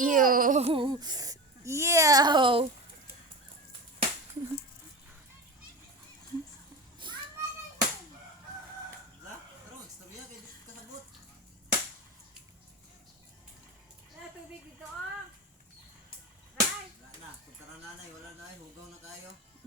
Ew. Ew.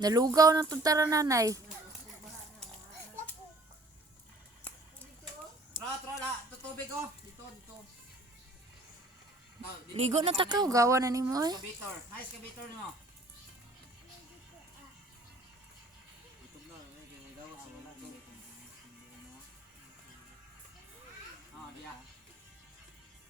Nalugaw na itong tara nanay. Tubig ko. Dito. Ligo na takaw, gawa na nimo eh. Kabitor. Nice kabitor mo. Oh, dia.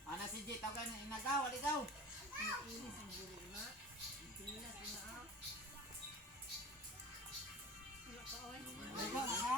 Ana si J tawagan inagaw, aligaw. Ligo na ka?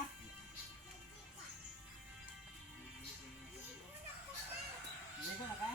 Ligo na ka?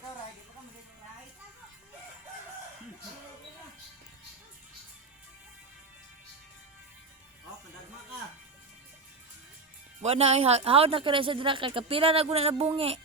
Ikaw, Ray, di ba ka maligo, Ray? Oh, kadagma ka. Wala ay hawd na kaya sa dira kay kapila na guna na bungi.